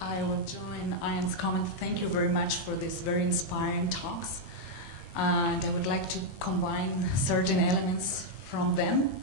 I will join Ian's comment. Thank you very much for these very inspiring talks. And I would like to combine certain elements from them.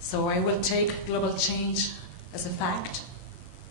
So I will take global change as a fact,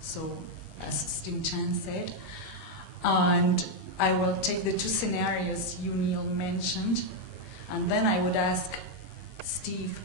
so as Steve Chan said. And I will take the two scenarios you, Neil, mentioned. And then I would ask Steve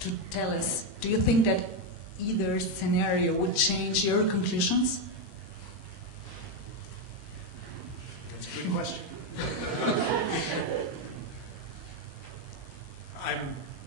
to tell us, do you think that either scenario would change your conclusions? That's a good question.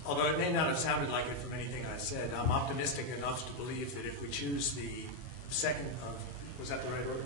Although it may not have sounded like it from anything I said, I'm optimistic enough to believe that if we choose the second of, was that the right order?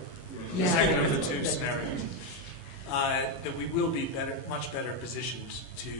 Yeah. The second of the two scenarios, that we will be much better positioned to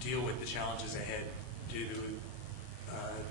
deal with the challenges ahead due to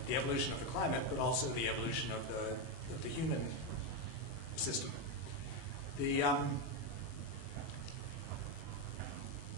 the evolution of the climate, but also the evolution of the human system.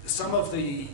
Some of the,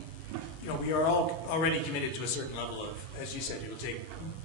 we are all already committed to a certain level of, as you said, you'll take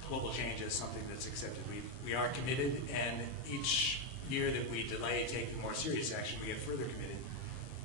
global change as something that's accepted. We are committed, and each year that we delay taking more serious action, we get further committed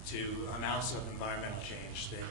to amounts of environmental change that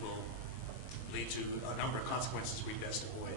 will lead to a number of consequences we best avoid.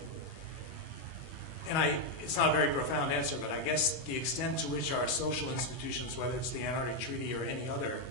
And it's not a very profound answer, but I guess the extent to which our social institutions, whether it's the Antarctic Treaty or any other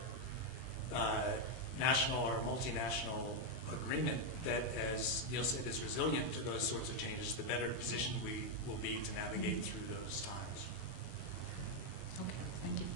national or multinational agreement that, as Neil said, is resilient to those sorts of changes, the better position we will be to navigate through those times. Okay, thank you.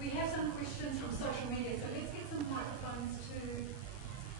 We have some questions from social media, so let's get some microphones to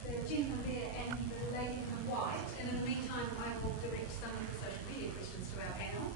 the gentleman there and the lady in white, and in the meantime I will direct some of the social media questions to our panel.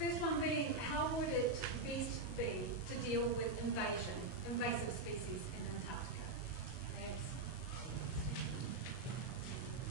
First one being, how would it best be to deal with invasive species in Antarctica?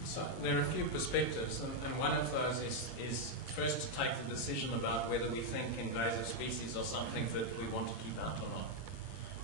So there are a few perspectives, and one of those is first to take the decision about whether we think invasive species are something that we want to keep out or not.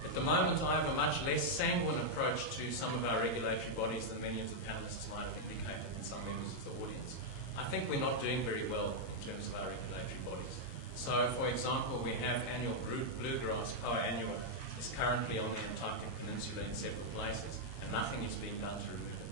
At the moment, I have a much less sanguine approach to some of our regulatory bodies than many of the panelists might have indicated and some members of the audience. I think we're not doing very well in terms of our regulatory bodies. So, for example, we have annual bluegrass, Poa annua, is currently on the Antarctic Peninsula in several places, and nothing is being done to remove it.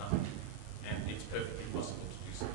Nothing. And it's perfectly possible to do so.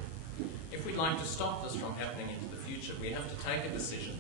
If we'd like to stop this from happening into the future, we have to take a decision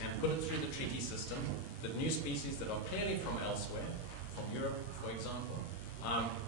and put it through the treaty system that new species that are clearly from elsewhere, from Europe, for example,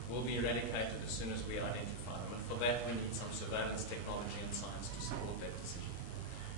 will be eradicated as soon as we identify them. And for that, we need some surveillance technology and science to support that decision.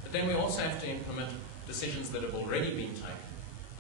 But then we also have to implement decisions that have already been taken.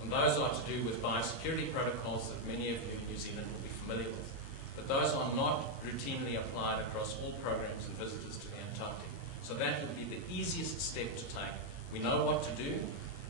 And those are to do with biosecurity protocols that many of you in New Zealand will be familiar with. But those are not routinely applied across all programs and visitors to the Antarctic. So that would be the easiest step to take. We know what to do,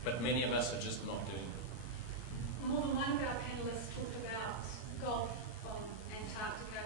but many of us are just not doing it. More than one of our panelists talked about golf on Antarctica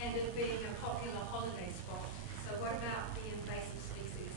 and it being a popular holiday spot. So what about the invasive species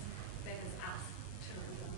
that is us, tourism?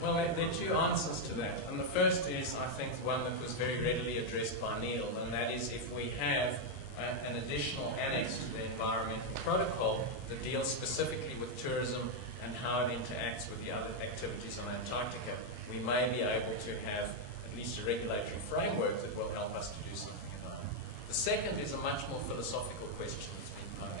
Well, there are two answers to that. And the first is, I think, one that was very readily addressed by Neil, and that is if we have an additional annex to the environmental protocol that deals specifically with tourism and how it interacts with the other activities on Antarctica, we may be able to have at least a regulatory framework that will help us to do something about it. The second is a much more philosophical question that's been posed,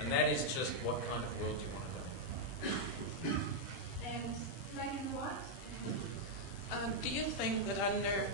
and that is just what kind of world do you want to live in? And lady in the white? Do you think that under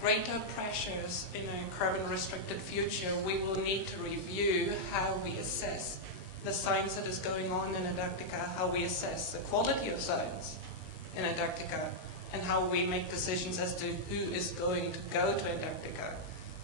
greater pressures in a carbon-restricted future, we will need to review how we assess the science that is going on in Antarctica, how we assess the quality of science in Antarctica, and how we make decisions as to who is going to go to Antarctica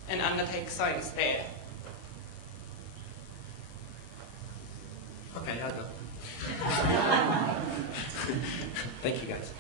and undertake science there? Okay, I'll go. Thank you, guys.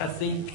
I think.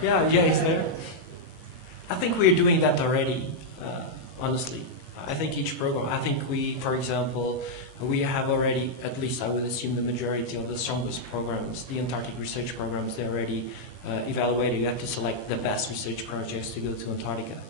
Yeah, he's there. I think we're doing that already. Honestly, I I think each program, I think we, for example, we have already, at least I would assume the majority of the strongest programs, the Antarctic research programs, they're already evaluated. You have to select the best research projects to go to Antarctica.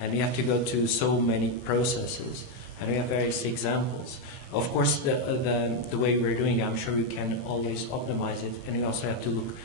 And you have to go to so many processes. And we have various examples. Of course, the way we're doing it, I'm sure we can always optimize it. And we also have to look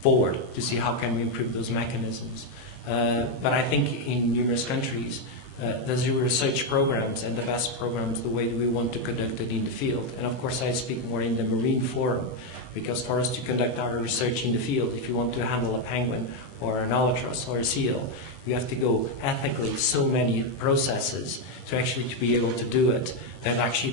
forward to see how can we improve those mechanisms. But I think in numerous countries, there's research programs and the best programs the way we want to conduct it in the field. And of course I speak more in the marine forum, because for us to conduct our research in the field, if you want to handle a penguin or an albatross or a seal, you have to go ethically so many processes to actually to be able to do it, that actually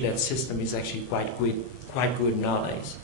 that system is actually quite good nowadays.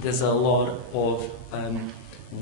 There's a lot of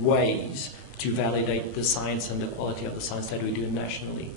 ways to validate the science and the quality of the science that we do nationally.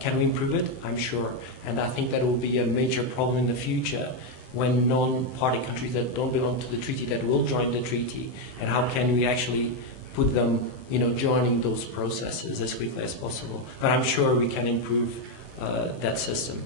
Can we improve it? I'm sure. And I think that will be a major problem in the future when non-party countries that don't belong to the treaty that will join the treaty, and how can we actually put them, joining those processes as quickly as possible. But I'm sure we can improve that system.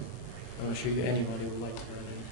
I'm not sure if anybody would like to add anything.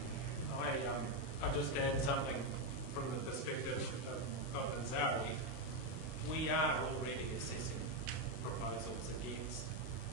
I'll just add something from the perspective of Ansari. We are already assessing proposals against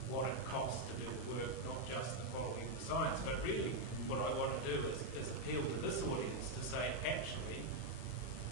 what it costs to do the work, not just the following the science, but really what I want to do is appeal to this audience to say, actually,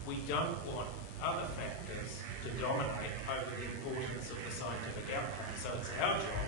we don't want other factors to dominate over the importance of the scientific outcome. So it's our job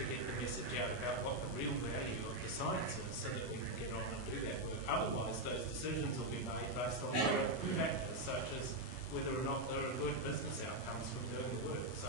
to get the message out about what the real value of the science is so that we can get on and do that work. Otherwise, those decisions will be made based on other factors, such as whether or not there are good business outcomes from doing the work. So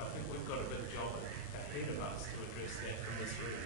I think we've got a big job ahead of us to address that in this room.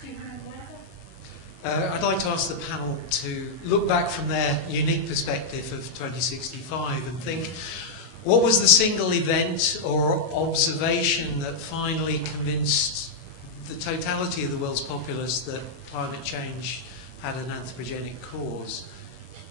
Do you want to add? I'd like to ask the panel to look back from their unique perspective of 2065 and think, what was the single event or observation that finally convinced the totality of the world's populace that climate change had an anthropogenic cause?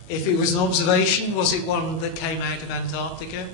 If it was an observation, was it one that came out of Antarctica?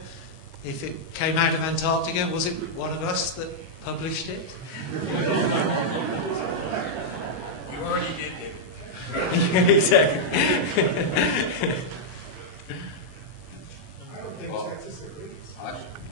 If it came out of Antarctica, was it one of us that published it? You already did it. Exactly. Well,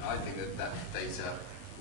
I think that data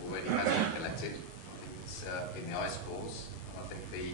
already has been collected. I think it's in the ice cores. I think the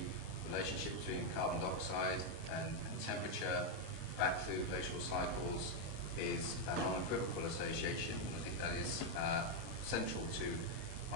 relationship between carbon dioxide and temperature back through glacial cycles is an unequivocal association. I think that is central to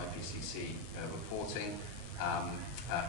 IPCC reporting,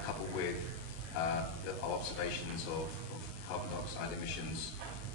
coupled with our observations of carbon dioxide emissions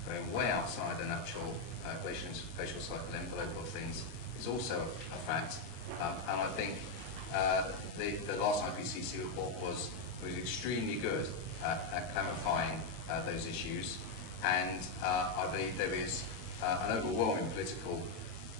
going way outside the natural glacial cycle envelope of things is also a fact. And I think the last IPCC report was extremely good at clarifying those issues, and I believe there is an overwhelming political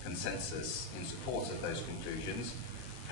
consensus in support of those conclusions,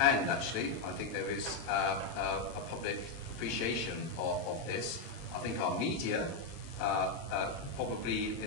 and actually I think there is a public appreciation of this. I think our media, probably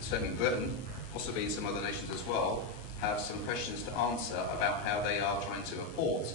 certainly in Britain, possibly in some other nations as well, have some questions to answer about how they are trying to report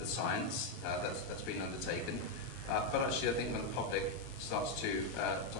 the science that's been undertaken. But actually I think when the public starts to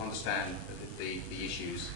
understand the issues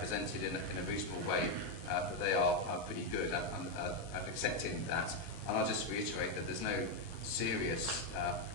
presented in a reasonable way, that they are pretty good at accepting that. And I'll just reiterate that there's no serious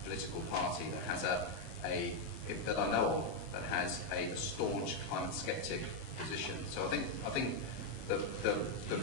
political party that has that I know of, that has a staunch climate skeptic position. So I think the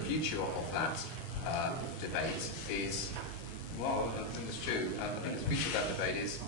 future of that debate is, well, I think it's true. I think the future of that debate is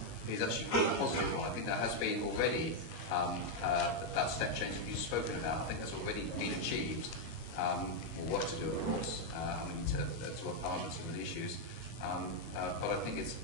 actually quite positive. I think there has been already that step change that you've spoken about. I think that's already been achieved. More work to do, of course. I mean, to work hard on some of the issues. But I think it's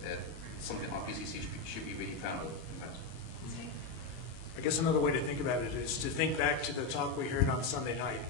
something IPCC should be really proud of, in fact. I guess another way to think about it is to think back to the talk we heard on Sunday night,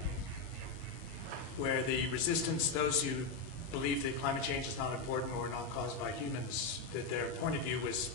where the resistance, those who believe that climate change is not important or not caused by humans, that their point of view was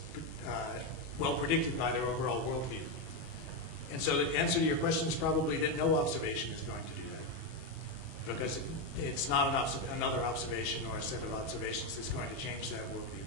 well predicted by their overall worldview. And so the answer to your question is probably that no observation is going to do that, because it's not another observation or a set of observations that's going to change that worldview.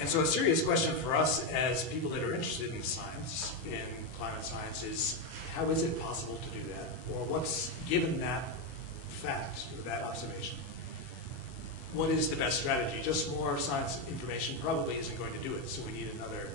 And so a serious question for us as people that are interested in science, in climate science, is how is it possible to do that? Or what's, given that fact, or that observation, what is the best strategy? Just more science information probably isn't going to do it, so we need another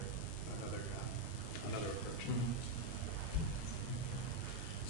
approach.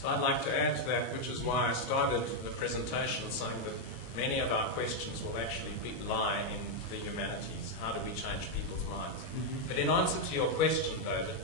So I'd like to add to that, which is why I started the presentation saying that many of our questions will actually lie in the humanities. How do we change people's minds? But in answer to your question, David,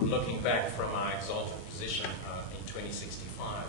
looking back from our exalted position in 2065,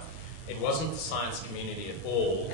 it wasn't the science community at all,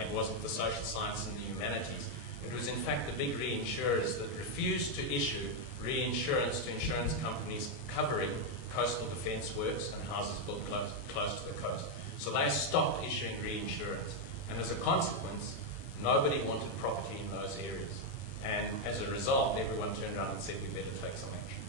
it wasn't the social science and the humanities. It was in fact the big reinsurers that refused to issue reinsurance to insurance companies covering coastal defence works and houses built close to the coast. So they stopped issuing reinsurance. And as a consequence, nobody wanted property in those areas. And as a result, everyone turned around and said, we better take some action.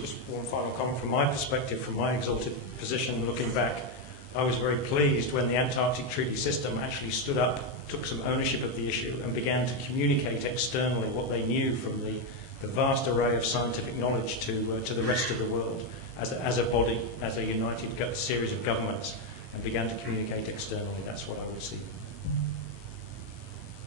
Just one final comment from my perspective, from my exalted position looking back. I was very pleased when the Antarctic Treaty System actually stood up, took some ownership of the issue and began to communicate externally what they knew from the vast array of scientific knowledge to the rest of the world as a body, as a united series of governments, and began to communicate externally. That's what I would see.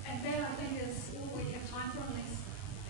And that, I think, is all we have time for, unless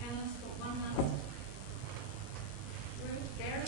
panelists got one last word. Gary?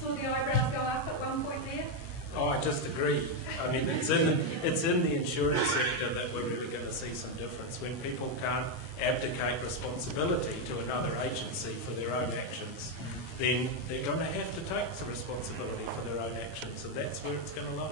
Saw the eyebrows go up at one point there. Oh, I just agree. I mean, it's in the insurance sector that we're really going to see some difference. When people can't abdicate responsibility to another agency for their own actions, then they're going to have to take some responsibility for their own actions, and that's where it's going to lie.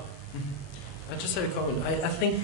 I just had a comment. I think,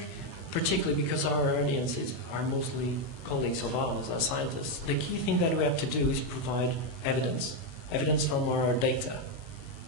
particularly because our audiences are mostly colleagues of ours, our scientists, the key thing that we have to do is provide evidence from our data.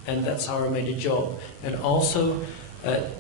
And that's our major job. And also,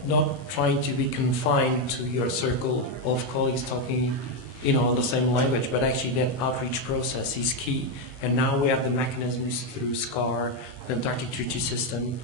not trying to be confined to your circle of colleagues talking, the same language, but actually that outreach process is key. And now we have the mechanisms through SCAR, the Antarctic Treaty System,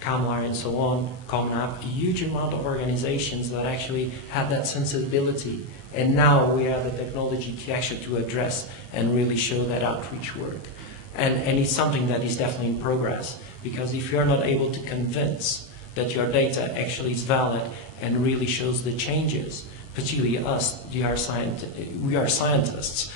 CAMLAR, and so on, COMNAP, a huge amount of organizations that actually have that sensibility. And now we have the technology to actually to address and really show that outreach work. And it's something that is definitely in progress. Because if you're not able to convince that your data actually is valid and really shows the changes, particularly us, we are scientists,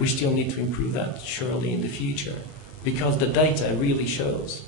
we still need to improve that surely in the future. Because the data really shows.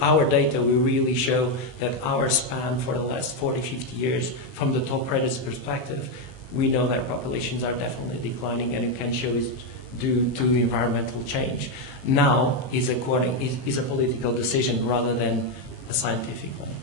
Our data will really show that our span for the last 40, 50 years, from the top predators perspective, we know that populations are definitely declining, and it can show it's due to environmental change. Now is a political decision rather than a scientific one.